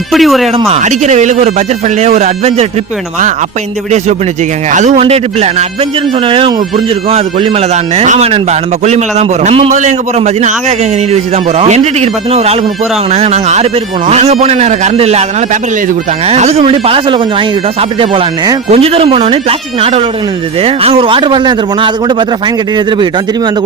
இப்படி ஒரு இடமா அடிக்கிற வெயிலுக்கு ஒரு பட்ஜெட் ஃப்ரெண்ட்லியே ஒரு அட்வென்ச்சர் ட்ரிப் வேணுமா? அப்ப இந்த வீடியோ ஷோ பண்ணி வச்சுக்கோங்க. அதுவும் ஒன் டே ட்ரிப்ல நான் அட்வென்ச்சர்னு சொன்னாலே உங்களுக்கு புரிஞ்சிருக்கும், அது கொல்லிமலை தான். ஆமா நண்பா, நம்ம கொல்லிமலை தான் போறோம். நம்ம முதல்ல எங்க போறோம் பாத்தீங்கன்னா ஆகாய நீர் வச்சு தான் போறோம். என்ட்ரி டிக்கெட் பார்த்தா ஒரு ஆளுக்கு 30 ரூபா வாங்கினாங்க. நாங்க 6 பேர் போனோம். நாங்க போன நேரம் கரண்ட் இல்ல, அதனால பேப்பர்ல எழுதி கொடுத்தாங்க. அதுக்கு முன்னாடி பழசொல்ல கொஞ்சம் வாங்கிக்கிட்டோம், சாப்பிட்டுட்டே போலான்னு. கொஞ்ச தூரம் போனோடனே பிளாஸ்டிக் நாட்டோட இருந்தது. நாங்க ஒரு வாட்டர் பாட்டில் எடுத்து போனோம். அதுக்கு மட்டும் 10 ரூபா ஃபைன் கட்டி எடுத்து போயிட்டோம். திரும்பி வந்து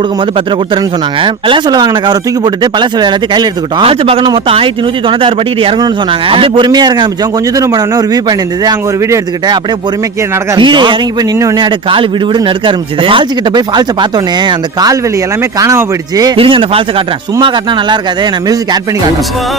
கொடுக்கும்போது 10 ரூபா கொடுத்துறேன்னு சொன்னாங்க. பழசொல்ல வாங்கின கவரை தூக்கி போட்டுட்டு பழசொல்ல எல்லாத்தையும் கையில எடுத்துக்கிட்டோம். அடுத்து பக்கம் மொத்தம் 1196 படிக்கிட்டு இறங்கணும்னு சொன்னாங்க. அப்படியே பொறுமையா இறங்க ஆரம்பிச்சோம். கொஞ்ச தூரம் போனோம்னா ஒரு வியூ பாயிண்ட் இருந்தது. அங்க ஒரு வீடியோ எடுத்துக்கிட்டு அப்படியே பொறுமையா கீழே நடக்க ஆரம்பிச்சோம். இறங்கி போய் நின்ன உடனே அப்படியே கால் விடு நடுக்க ஆரம்பிச்சது. ஃபால்ஸ் கிட்ட போய் ஃபால்ஸை பார்த்தோன்னே அந்த கால் வெளி எல்லாமே காணாம போயிடுச்சு. இருங்க அந்த ஃபால்ஸை காட்டுறேன். சும்மா காட்டினா நல்லா இருக்காது, நான் மியூசிக் ஆட் பண்ணி காட்டுறேன்.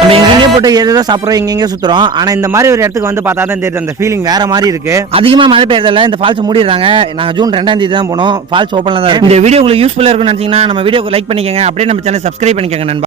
நம்ம எங்கெங்கே போட்டு ஏதோ சாப்பிட்றோம், எங்கெங்கே சுத்துறோம். ஆனா இந்த மாதிரி ஒரு இடத்துக்கு வந்து பார்த்தா தான் தெரியுது, அந்த ஃபீலிங் வேற மாதிரி இருக்கு. அதிகமா மழை பெய்யறதில்ல, இந்த ஃபால்ஸ் மூடிடுறாங்க. நாங்க ஜூன் 2ஆம் தேதி தான் போனோம். ஃபால்ஸ் ஓப்பன்ல தான் இருக்கு. இந்த வீடியோ உங்களுக்கு யூஸ்ஃபுல்லா இருக்கும்னு நினைச்சீங்கன்னா நம்ம வீடியோக்கு லைக் பண்ணிக்கங்க, அப்படியே நம்ம சேனல் சப்ஸ்கிரைப் பண்ணிக்கங்க நண்பா.